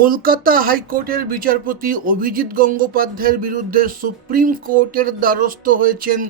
কলকাতা হাইকোর্টের বিচারপতি অভিজিৎ গঙ্গোপাধ্যায়ের বিরুদ্ধে সুপ্রিম কোর্টের দ্বারস্থ হয়েছেন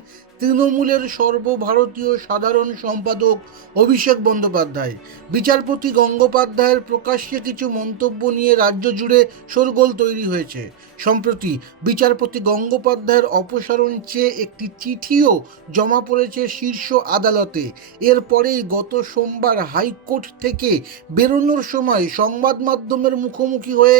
তৃণমূলের সর্বভারতীয় সাধারণ সম্পাদক অভিষেক বন্দ্যোপাধ্যায়। বিচারপতি গঙ্গোপাধ্যায়ের প্রকাশ্যে কিছু মন্তব্য নিয়ে রাজ্য জুড়ে শোরগোল তৈরি হয়েছে। সম্প্রতি বিচারপতি গঙ্গোপাধ্যায়ের অপসারণ চেয়ে একটি চিঠিও জমা পড়েছে শীর্ষ আদালতে। এরপরেই গত সোমবার হাইকোর্ট থেকে বেরোনোর সময় সংবাদ মাধ্যমের মুখোমুখি হয়ে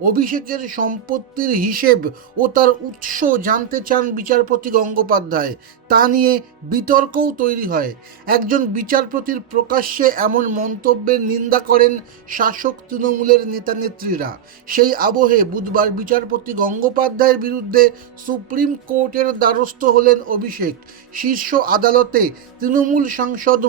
অভিষেকের সম্পত্তির হিসেব ও তার উৎস জানতে চান বিচারপতি গঙ্গোপাধ্যায়। তা নিয়ে বিতর্কও তৈরি হয়। একজন বিচারপতির প্রকাশ্যে এমন মন্তব্যের নিন্দা করেন শাসক তৃণমূলের নেতানেত্রীরা। সেই আবহে বুধবার বিচারপতি গঙ্গোপাধ্যায়ের বিরুদ্ধে সুপ্রিম কোর্টের দ্বারস্থ হলেন অভিষেক। শীর্ষ আদালতে তৃণমূল সাংসদ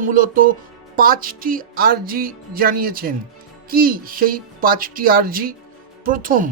মূলত 5টি আর্জি জানিয়েছেন। কি সেই 5টি আর্জি? প্রথম,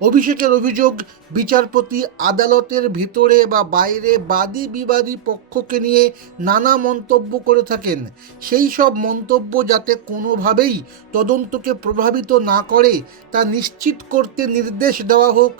অভিষেকের অভিযোগ বিচারপতি আদালতের ভিতরে বা বাইরে বাদী বিবাদী পক্ষকে নিয়ে নানা মন্তব্য করে থাকেন। সেই সব মন্তব্য যাতে কোনোভাবেই তদন্তকে প্রভাবিত না করে তা নিশ্চিত করতে নির্দেশ দেওয়া হোক,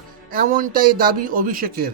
এমনটাই দাবি অভিষেকের।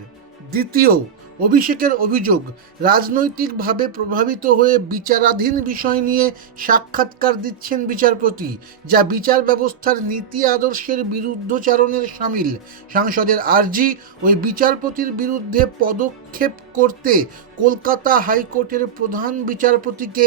দ্বিতীয়, অভিষেকের অভিযোগ রাজনৈতিকভাবে প্রভাবিত হয়ে বিচারাধীন বিষয় নিয়ে সাক্ষাৎকার দিচ্ছেন বিচারপতি, যা বিচার ব্যবস্থার নীতি আদর্শের বিরুদ্ধচারণের শামিল। সাংসদের আর্জি ওই বিচারপতির বিরুদ্ধে পদক্ষেপ করতে কলকাতা হাইকোর্টের প্রধান বিচারপতিকে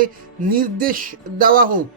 নির্দেশ দেওয়া হোক।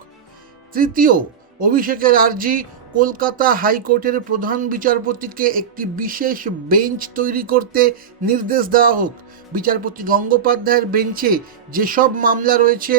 তৃতীয়, অভিষেকের আর্জি কলকাতা হাইকোর্টের প্রধান বিচারপতিকে একটি বিশেষ বেঞ্চ তৈরি করতে নির্দেশ দেওয়া হোক। বিচারপতি গঙ্গোপাধ্যায়ের বেঞ্চে যেসব মামলা রয়েছে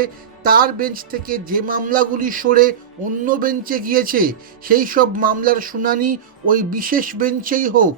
তার বেঞ্চ থেকে যে মামলাগুলি সরে অন্য বেঞ্চে গিয়েছে সেই সব মামলার শুনানি ওই বিশেষ বেঞ্চেই হোক।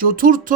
চতুর্থ,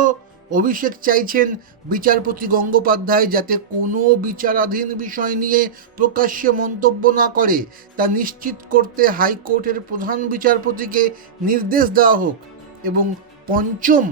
অভিষেক চাইছেন বিচারপতি গঙ্গোপাধ্যায় যাতে কোনো বিচারাধীন বিষয় নিয়ে প্রকাশ্যে মন্তব্য না করে তা নিশ্চিত করতে হাইকোর্টের প্রধান বিচারপতিকে নির্দেশ দেওয়া হোক। এবং পঞ্চম,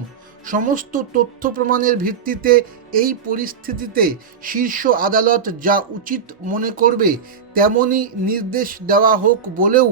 সমস্ত তথ্য প্রমাণের ভিত্তিতে এই পরিস্থিতিতে শীর্ষ আদালত যা উচিত মনে করবে তেমনই নির্দেশ দেওয়া হোক বলেও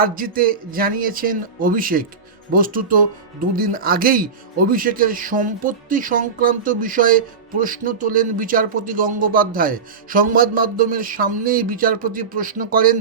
আর্জিতে জানিয়েছেন অভিষেক। বস্তুত দুদিন আগেই অভিষেকের সম্পত্তি সংক্রান্ত বিষয়ে প্রশ্ন তোলেন বিচারপতি গঙ্গোপাধ্যায়। সংবাদ মাধ্যমের সামনেই বিচারপতি প্রশ্ন করেন,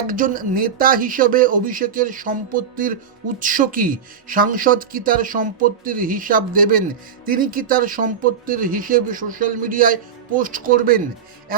একজন নেতা হিসেবে অভিষেকের সম্পত্তির উৎস কী? সাংসদ কি তার সম্পত্তির হিসাব দেবেন? তিনি কি তার সম্পত্তির হিসেব সোশ্যাল মিডিয়ায় পোস্ট করবেন?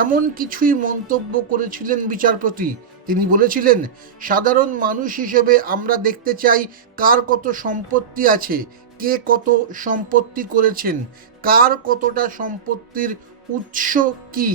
এমন কিছুই মন্তব্য করেছিলেন বিচারপতি। তিনি বলেছিলেন, সাধারণ মানুষ হিসেবে আমরা দেখতে চাই কার কত সম্পত্তি আছে, কে কত সম্পত্তি করেছেন, কার কতটা সম্পত্তির উৎস কী।